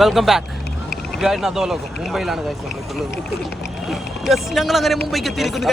Welcome back. അധോലോകം മുംബൈയിലാണ് ഞങ്ങൾ അങ്ങനെ മുംബൈക്ക് എത്തിയിരിക്കുന്നു.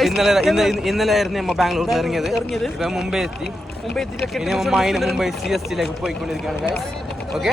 ഇന്നലെ ആയിരുന്നു നമ്മൾ ബാംഗ്ലൂർ ഇറങ്ങിയത്. ഇപ്പൊ മുംബൈ എത്തി. മുംബൈ CST പോയിക്കൊണ്ടിരിക്കുകയാണ്. ഓക്കെ,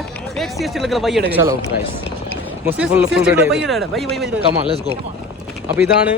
അപ്പൊ ഇതാണ്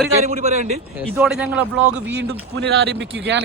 ഒരു കാര്യം കൂടി പറയാനുണ്ട്. ഇതോടെ ഞങ്ങളെ വ്ലോഗ് വീണ്ടും പുനരാരംഭിക്കുകയാണ്.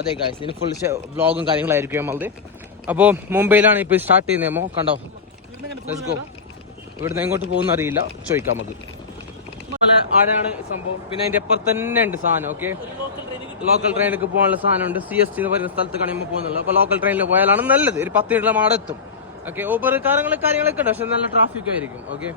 അതെ ഗൈസ്, ഇനി ഫുൾ വ്ലോഗും കാര്യങ്ങളായിരിക്കും നമ്മളത്. അപ്പോൾ മുംബൈയിലാണ് ഇപ്പോൾ സ്റ്റാർട്ട് ചെയ്യുന്നേമോ, കണ്ടോ? Let's go. ഇവിടുന്ന് എങ്ങോട്ട് പോകുന്ന അറിയില്ല, ചോദിക്കാം നമുക്ക്. ആടെയാണ് സംഭവം. പിന്നെ അതിന്റെ അപ്പുറത്ത് തന്നെ ഉണ്ട് സാധനം. ഓക്കെ, ലോക്കൽ ട്രെയിനിലേക്ക് പോകാനുള്ള സാധനമുണ്ട്. CST എന്ന് പറയുന്ന സ്ഥലത്ത് കഴിയുമ്പോൾ പോകുന്നുള്ളൂ. അപ്പോൾ ലോക്കൽ ട്രെയിനിൽ പോയാലാണ് നല്ലത്. ഒരു 10 മിനിറ്റ് അവിടെ എത്തും. ഓക്കെ, ഊബർ കാര്യങ്ങളൊക്കെ ഉണ്ട്, പക്ഷെ നല്ല ട്രാഫിക് ആയിരിക്കും. ഓക്കെ,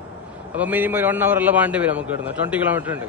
അപ്പോൾ മിനിമം ഒരു 1 hour വേണ്ടി വരും നമുക്ക് ഇടുന്നത്. 20 kilometer ഉണ്ട്.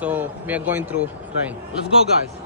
So we are going through train. Let's go guys.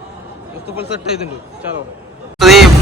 Full set ചെയ്തിട്ടുണ്ട്. ചലോ.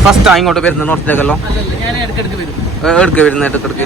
ഫസ്റ്റ് ഇങ്ങോട്ട് വരുന്നത് നോർത്തിലേക്കല്ലോ? എടുക്ക വരുന്നത് ഇടയ്ക്കിടയ്ക്ക്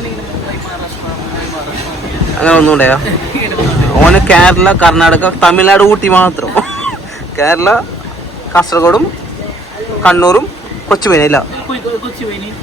അങ്ങനെ ഒന്നും ഉണ്ടായോ? ഓന് കേരള, കർണാടക, തമിഴ്നാട്, ഊട്ടി മാത്രം. കേരള, കാസർഗോഡും കണ്ണൂരും കൊച്ചുവേന ഇല്ല,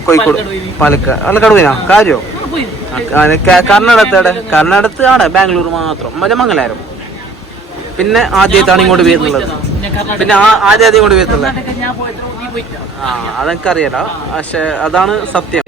കോഴിക്കോട്, പാലക്കാട് പോയിനാ കാര്യോ? കർണാടകത്ത് ആടെ ബാംഗ്ലൂർ മാത്രം, മംഗലാരം. പിന്നെ ആദ്യമായിട്ടാണ് ഇങ്ങോട്ട് വരുന്നുള്ളത്. പിന്നെ ആദ്യം ഇങ്ങോട്ട് വരുന്നുള്ളത് അതൊക്കെ അറിയാലോ, പക്ഷെ അതാണ് സത്യം.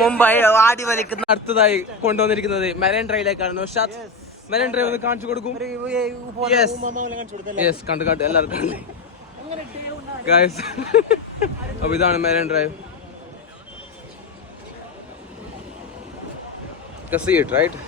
മുംബൈ ആടി വലിക്കുന്ന അടുത്തതായി കൊണ്ടുവന്നിരിക്കുന്നത് മെറൈൻ ഡ്രൈവിലേക്കാണ്. നൗഷാദ് മെറൈൻ ഡ്രൈവ് ഒന്ന് കാണിച്ചു കൊടുക്കും. കണ്ടു എല്ലാവർക്കും ഗൈസ്. അപ്പൊ ഇതാണ് മെറൈൻ ഡ്രൈവ്. റൈറ്റ്,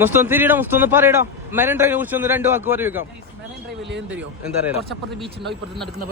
മുസ്തോന്ന് തിരിയിടാം, മുസ്തോന്ന് പറയടാ. മെറൈൻ ഡ്രൈവിനെ കുറിച്ച് ഒന്ന് 2 വാക്ക് പറയുക. ഇപ്പുറത്തെ ബീച്ച്, ഇപ്പുറത്ത് നടക്കുന്ന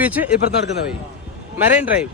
ബീച്ച്, ഇപ്പുറത്ത് നടക്കുന്ന വഴി. മെറൈൻ ഡ്രൈവ്,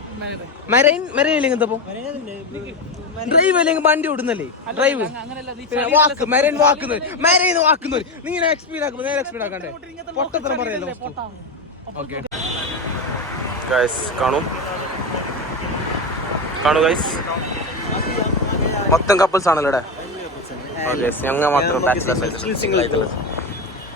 മെറൈൻ ഇല്ലെങ്കിൽ ഡ്രൈവ് അല്ലെങ്കിൽ വണ്ടി ഓടുന്നല്ലേ ഡ്രൈവ്. വാക്ക് മെറൈൻ വാക്കുന്നത് നീ എക്സ്പീഡ് ആക്കുമ്പോ നേരെ എക്സ്പീഡ് ആക്കണ്ടേ? പൊട്ടത്തരം പറയല്ലോ. ഓക്കെ ഗൈസ്, കാണൂ ഗൈസ്, മൊത്തം കപ്പിൾസ് ആണല്ലോ ഇവിടെ. ഞങ്ങ മാത്രം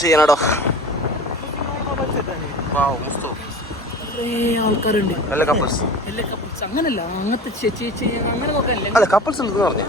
ചെയ്യാനാടോ? ആൾക്കാരുണ്ട്, നല്ല കപ്പിൾസ്. അങ്ങനല്ല, അങ്ങനത്തെ അല്ല കപ്പിൾസ് എന്ന് പറഞ്ഞു.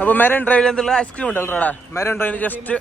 അപ്പൊ മെറൈൻ ഡ്രൈവിൽ എന്തുള്ള ഐസ്ക്രീം ഉണ്ടല്ലോടാ? മെറൈൻ ഡ്രൈവിന് ജസ്റ്റ്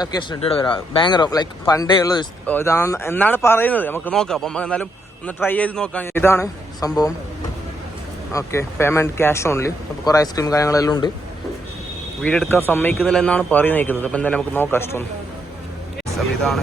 ലൊക്കേഷൻ ഉണ്ട്. ഇവിടെ വരാം. ഭയങ്കര ലൈക്ക് പണ്ടേ ഉള്ള ഇതാണ് എന്നാണ് പറയുന്നത്. നമുക്ക് നോക്കാം. അപ്പം എന്നാലും ഒന്ന് ട്രൈ ചെയ്ത് നോക്കാം. ഇതാണ് സംഭവം. Okay, payment cash only. അപ്പോൾ കുറേ ഐസ്ക്രീം കാര്യങ്ങളെല്ലാം ഉണ്ട്. വീഡിയോ എടുക്കാൻ സമ്മതിക്കുന്നില്ല എന്നാണ് പറയുന്നത്. അപ്പം എന്തായാലും നമുക്ക് നോക്കാം. ഇഷ്ടം ഇതാണ്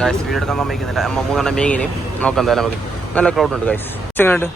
ഗൈസ്. വീഡിയോ എടുക്കാൻ സമ്മതിക്കുന്നില്ല. 3 മേങ്ങിന് നോക്കാം. എന്തായാലും നമുക്ക് നല്ല ക്രൗഡ് ഉണ്ട് ഗൈസ്. എങ്ങനെയുണ്ട്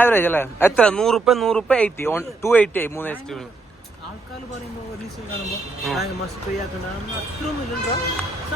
ആവറേജ് അല്ലേ? എത്ര? 100 രൂപ 80 280 ആയി 3 ഐസ്ക്രീം.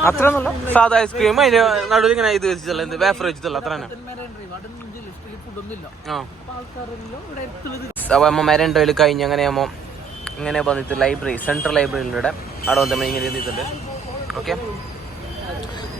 അത്രയൊന്നുമില്ല. സാധാ ഐസ്ക്രീം അതിന് നടുവിൽ ഇങ്ങനെ ഇത് വെച്ചിട്ടല്ല, എന്ത് വേഫർ വെച്ചിട്ടല്ല, അത്ര തന്നെ. അപ്പോൾ അമ്മ മെറൈൻ ഡ്രൈവിൽ കഴിഞ്ഞ് അങ്ങനെയാകുമ്പോൾ ഇങ്ങനെ വന്നിട്ട് ലൈബ്രറി, സെൻട്രൽ ലൈബ്രറിയുടെ അവിടെ വന്ന് ഇങ്ങനെ എഴുതിയിട്ടുണ്ട്. ഓക്കെ,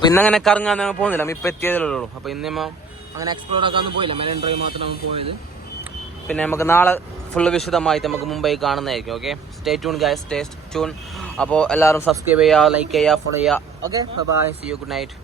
പിന്നെ അങ്ങനെ കറങ്ങാൻ പോകുന്നില്ല. ഇപ്പം എത്തിയതല്ലേ ഉള്ളൂ. അപ്പോൾ ഇന്ന് അങ്ങനെ എക്സ്പ്ലോർ ആക്കാനൊന്നും പോയില്ല. മെറൈൻ ഡ്രൈവ് മാത്രമാണ് പോയത്. പിന്നെ നമുക്ക് നാളെ ഫുള്ള് വിശദമായിട്ട് നമുക്ക് മുംബൈ കാണുന്നതായിരിക്കും. Okay, stay tune guys, stay tune. അപ്പോൾ എല്ലാവരും സബ്സ്ക്രൈബ് ചെയ്യുക, ലൈക്ക് ചെയ്യുക, ഫോളോ ചെയ്യുക. Okay, bye, see you, good night.